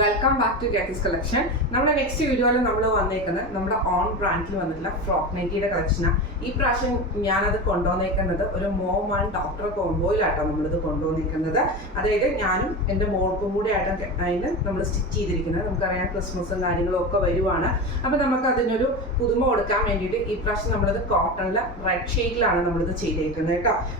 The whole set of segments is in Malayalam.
Welcome back to Katie's collection. നമ്മുടെ നെക്സ്റ്റ് വീഡിയോയിൽ നമ്മൾ വന്നേക്കുന്നത് നമ്മുടെ ഓൺ ബ്രാൻഡിൽ വന്നിട്ടുള്ള ഫ്രോക്ക് നൈറ്റിയുടെ കളക്ഷനാണ്. ഈ പ്രാവശ്യം ഞാനത് കൊണ്ടുവന്നേക്കുന്നത് ഒരു മോം ആൻഡ് ഡോക്ടർ കോംബോയിലായിട്ടോ നമ്മളിത് കൊണ്ടുവന്നേക്കുന്നത്. അതായത് ഞാനും എൻ്റെ മോൾക്കും കൂടെ ആയിട്ട് അതിന് നമ്മൾ സ്റ്റിച്ച് ചെയ്തിരിക്കുന്നത്. നമുക്കറിയാം ക്രിസ്മസും കാര്യങ്ങളും ഒക്കെ വരുവാണ്. അപ്പോൾ നമുക്ക് അതിനൊരു പുതുമ കൊടുക്കാൻ വേണ്ടിയിട്ട് ഈ പ്രാവശ്യം നമ്മളിത് കോട്ടണിൽ റെഡ് ഷെയ്ഡിലാണ് നമ്മളിത് ചെയ്തേക്കുന്നത് കേട്ടോ.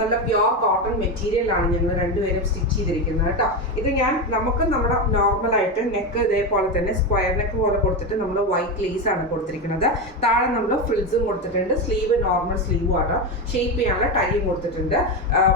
നല്ല പ്യുവർ കോട്ടൺ മെറ്റീരിയലാണ് ഞങ്ങൾ രണ്ടുപേരും സ്റ്റിച്ച് ചെയ്തിരിക്കുന്നത് കേട്ടോ. ഇത് നമുക്ക് നമ്മുടെ നോർമലായിട്ട് നെക്ക് ഇതേപോലെ തന്നെ സ്ക്വയർ നെക്ക് പോലെ കൊടുത്തിട്ട് നമ്മൾ വൈറ്റ് ലേസ് ആണ് കൊടുത്തിരിക്കുന്നത്. താഴെ നമ്മൾ ഫ്രിൽസും കൊടുത്തിട്ടുണ്ട്. സ്ലീവ് നോർമൽ സ്ലീവും ആട്ടോ. ഷേപ്പ് ചെയ്യാനുള്ള ടൈയും കൊടുത്തിട്ടുണ്ട്.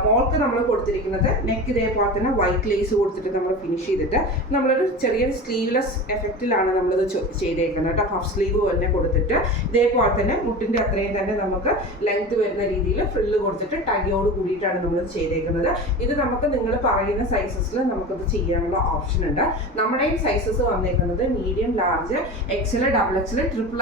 മോൾക്ക് നമ്മൾ കൊടുത്തിരിക്കുന്നത് നെക്ക് ഇതേപോലെ തന്നെ വൈറ്റ് ലേസ് കൊടുത്തിട്ട് നമ്മൾ ഫിനിഷ് ചെയ്തിട്ട് നമ്മളൊരു ചെറിയ സ്ലീവ്ലെസ് എഫക്റ്റിലാണ് നമ്മളിത് ചെയ്തേക്കുന്നത് കേട്ടോ. പഫ് സ്ലീവ് തന്നെ കൊടുത്തിട്ട് ഇതേപോലെ തന്നെ മുട്ടിൻ്റെ അത്രയും തന്നെ നമുക്ക് ലെങ്ത് വരുന്ന രീതിയിൽ ഫ്രില്ല് കൊടുത്തിട്ട് ടൈയോട് കൂടിയിട്ടാണ് നമ്മളിത് ചെയ്തേക്കുന്നത്. ഇത് നമുക്ക് നിങ്ങൾ പറയുന്ന സൈസസിൽ നമുക്കിത് ചെയ്യാനുള്ള ഓപ്ഷൻ ഉണ്ട്. നമ്മുടെ സൈസസ് വന്നേക്കുന്നത് medium, large, XL, double XL, triple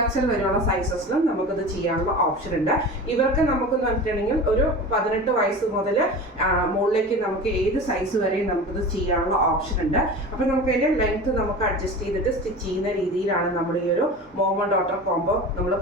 XL വരെയുള്ള സൈസസിലും നമുക്കിത് ചെയ്യാനുള്ള ഓപ്ഷൻ ഉണ്ട്. ഇവർക്ക് നമുക്ക് പറഞ്ഞിട്ടുണ്ടെങ്കിൽ ഒരു 18 വയസ്സ് മുതൽ മുകളിലേക്ക് നമുക്ക് ഏത് സൈസ് വരെയും നമുക്കിത് ചെയ്യാനുള്ള ഓപ്ഷൻ ഉണ്ട്. അപ്പോൾ നമുക്ക് അതിൻ്റെ ലെങ്ത് നമുക്ക് അഡ്ജസ്റ്റ് ചെയ്തിട്ട് സ്റ്റിച്ച് ചെയ്യുന്ന രീതിയിലാണ് നമ്മൾ ഈ ഒരു മോം ആൻഡ് ഡോട്ടർ കോംബോ നമ്മൾ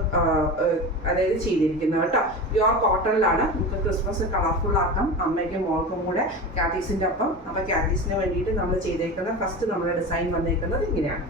അതായത് ചെയ്തിരിക്കുന്നത് കേട്ടോ. പ്യുവർ കോട്ടണിലാണ്. നമുക്ക് ക്രിസ്മസ് കളർഫുൾ ആക്കാം അമ്മയ്ക്കും മോൾക്കും കൂടെ കാറ്റീസിൻ്റെ ഒപ്പം. അപ്പോൾ കാറ്റീസിന് വേണ്ടിയിട്ട് നമ്മൾ ചെയ്തേക്കുന്ന ഫസ്റ്റ് നമ്മുടെ ഡിസൈൻ വന്നേക്കുന്നത് ഇങ്ങനെയാണ്.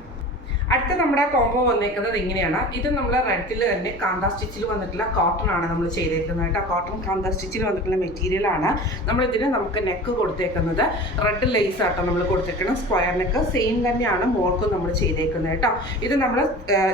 അടുത്ത നമ്മുടെ കോംബോ വന്നേക്കുന്നത് ഇങ്ങനെയാണ്. ഇത് നമ്മൾ റെഡിൽ തന്നെ കാന്ത സ്റ്റിച്ചിൽ വന്നിട്ടുള്ള കോട്ടൺ ആണ് നമ്മൾ ചെയ്തേക്കുന്നത് കേട്ടോ. കോട്ടൺ കാന്ത സ്റ്റിച്ചിൽ വന്നിട്ടുള്ള മെറ്റീരിയലാണ്. നമ്മളിതിന് നമുക്ക് നെക്ക് കൊടുത്തേക്കുന്നത് റെഡ് ലേസ് ആട്ടോ നമ്മൾ കൊടുത്തേക്കുന്നത്. സ്ക്വയർ നെക്ക് സെയിം തന്നെയാണ് മോൾക്കും നമ്മൾ ചെയ്തേക്കുന്നത് കേട്ടോ. ഇത് നമ്മൾ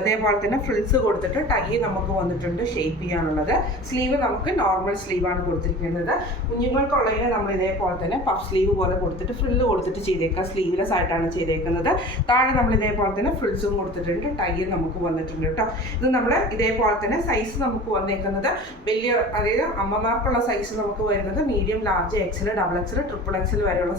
ഇതേപോലെ തന്നെ ഫ്രിൽസ് കൊടുത്തിട്ട് ടൈ നമുക്ക് വന്നിട്ടുണ്ട് ഷേപ്പ് ചെയ്യാനുള്ളത്. സ്ലീവ് നമുക്ക് നോർമൽ സ്ലീവാണ് കൊടുത്തിരിക്കുന്നത്. കുഞ്ഞുങ്ങൾക്കുള്ളതിന് നമ്മൾ ഇതേപോലെ തന്നെ പഫ് സ്ലീവ് പോലെ കൊടുത്തിട്ട് ഫ്രില്ല് കൊടുത്തിട്ട് ചെയ്തേക്കുക. സ്ലീവ്ലെസ് ആയിട്ടാണ് ചെയ്തേക്കുന്നത്. താഴെ നമ്മൾ ഇതേപോലെ തന്നെ ഫ്രിൽസും കൊടുത്തിട്ടുണ്ട്. ടൈ നമുക്ക് വന്നിട്ടുണ്ട് കേട്ടോ. ഇത് നമ്മൾ ഇതേപോലെ തന്നെ സൈസ് നമുക്ക് വന്നേക്കുന്നത് വലിയ, അതായത് അമ്മമാർക്കുള്ള സൈസ് നമുക്ക് വരുന്നത് medium, large, XL, double XL, triple XL വരെയുള്ള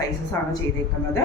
സൈസസ് ആണ് ചെയ്തേക്കുന്നത്.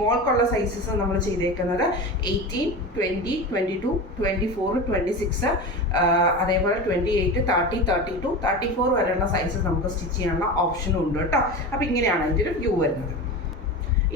മോൾക്കുള്ള സൈസസ് നമ്മൾ ചെയ്തേക്കുന്നത് 18, 20, 22, 24, 26, അതേപോലെ 28, 30, 32, 34 വരെയുള്ള സൈസസ് നമുക്ക് സ്റ്റിച്ച് ചെയ്യാനുള്ള ഓപ്ഷനും ഉണ്ട് കേട്ടോ. അപ്പോൾ ഇങ്ങനെയാണ് ഇതിൻ്റെ ഒരു വ്യൂ വരുന്നത്.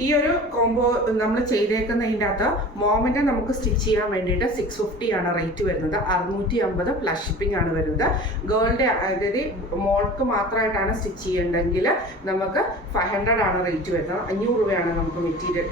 ഈ ഒരു കോംബോ നമ്മൾ ചെയ്തേക്കുന്നതിൻ്റെ അകത്ത് മോമിൻ്റെ നമുക്ക് സ്റ്റിച്ച് ചെയ്യാൻ വേണ്ടിയിട്ട് 650 ആണ് റേറ്റ് വരുന്നത്. 650 പ്ലസ് ഷിപ്പിംഗ് ആണ് വരുന്നത്. ഗേളിൻ്റെ അതായത് മോൾക്ക് മാത്രമായിട്ടാണ് സ്റ്റിച്ച് ചെയ്യേണ്ടതെങ്കിൽ നമുക്ക് 500 ആണ് റേറ്റ് വരുന്നത്. 500 രൂപയാണ് നമുക്ക് മെറ്റീരിയൽ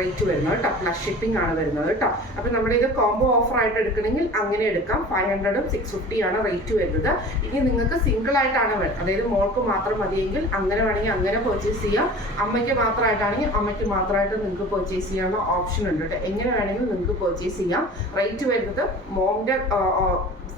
റേറ്റ് വരുന്നത് കേട്ടോ. പ്ലസ് ഷിപ്പിംഗ് ആണ് വരുന്നത് കേട്ടോ. അപ്പോൾ നമ്മുടെ ഇത് കോംബോ ഓഫറായിട്ട് എടുക്കണമെങ്കിൽ അങ്ങനെ എടുക്കാം. 500ഉം 650 ആണ് റേറ്റ് വരുന്നത്. ഇനി നിങ്ങൾക്ക് സിംഗിൾ ആയിട്ടാണ് അതായത് മോൾക്ക് മാത്രം മതിയെങ്കിൽ അങ്ങനെ വേണമെങ്കിൽ അങ്ങനെ പർച്ചേസ് ചെയ്യാം. അമ്മയ്ക്ക് മാത്രമായിട്ടാണെങ്കിൽ അമ്മയ്ക്ക് മാത്രമായിട്ട് നിങ്ങൾക്ക് പർച്ചേസ് ചെയ്യാനുള്ള ഓപ്ഷൻ ഉണ്ട് കേട്ടോ. എങ്ങനെ വേണമെങ്കിലും നിങ്ങൾക്ക് പർച്ചേസ് ചെയ്യാം. റേറ്റ് വരുന്നത് മോമിൻ്റെ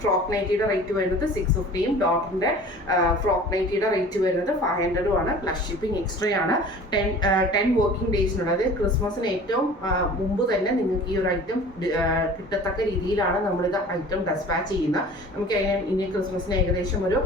ഫ്രോക്ക് നൈറ്റിയുടെ റേറ്റ് വരുന്നത് 650ഉം ഡോട്ടറിൻ്റെ ഫ്രോക്ക് നൈറ്റിയുടെ റേറ്റ് വരുന്നത് 500ഉം ആണ്. പ്ലസ് ഷിപ്പിംഗ് എക്സ്ട്രാ ആണ്. 10 വർക്കിംഗ് ഡേയ്സിനുണ്ട്. അതായത് ക്രിസ്മസിന് ഏറ്റവും മുമ്പ് തന്നെ നിങ്ങൾക്ക് ഈ ഒരു ഐറ്റം കിട്ടത്തക്ക രീതിയിലാണ് നമ്മളിത് ഐറ്റം ഡെസ്പാച്ച് ചെയ്യുന്നത്. നമുക്ക് ഇനി ക്രിസ്മസിന് ഏകദേശം ഒരു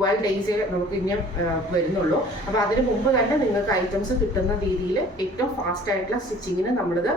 12 ഡേയ്സേ നമുക്ക് ഇനി വരുന്നുള്ളൂ. അപ്പോൾ അതിന് മുമ്പ് തന്നെ നിങ്ങൾക്ക് ഐറ്റംസ് കിട്ടുന്ന രീതിയിൽ ഏറ്റവും ഫാസ്റ്റ് ആയിട്ടുള്ള സ്റ്റിച്ചിങ്ങിന് നമ്മളിത്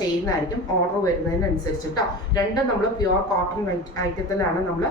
ചെയ്യുന്നതായിരിക്കും ഓർഡർ വരുന്നതിനനുസരിച്ച് കേട്ടോ. രണ്ടും നമ്മൾ പ്യുവർ കോട്ടൺ ഐറ്റത്തിലാണ് നമ്മൾ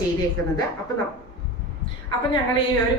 ചെയ്തേക്കുന്നത്. അപ്പം ഞങ്ങൾ ഈ ഒരു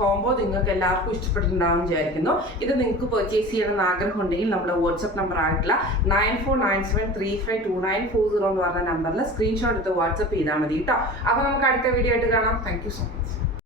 കോംബോ നിങ്ങൾക്ക് എല്ലാവർക്കും ഇഷ്ടപ്പെട്ടിട്ടുണ്ടാകും വിചാരിക്കുന്നു. ഇത് നിങ്ങൾക്ക് പർച്ചേസ് ചെയ്യണമെന്ന് ആഗ്രഹം ഉണ്ടെങ്കിൽ നമ്മുടെ വാട്സപ്പ് നമ്പർ ആയിട്ടുള്ള 9497352940 എന്ന് പറഞ്ഞ നമ്പറിൽ സ്ക്രീൻഷോട്ട് എടുത്ത് വാട്സപ്പ് ചെയ്താൽ മതി കേട്ടോ. അപ്പോൾ നമുക്ക് അടുത്ത വീഡിയോ ആയിട്ട് കാണാം. Thank you so much.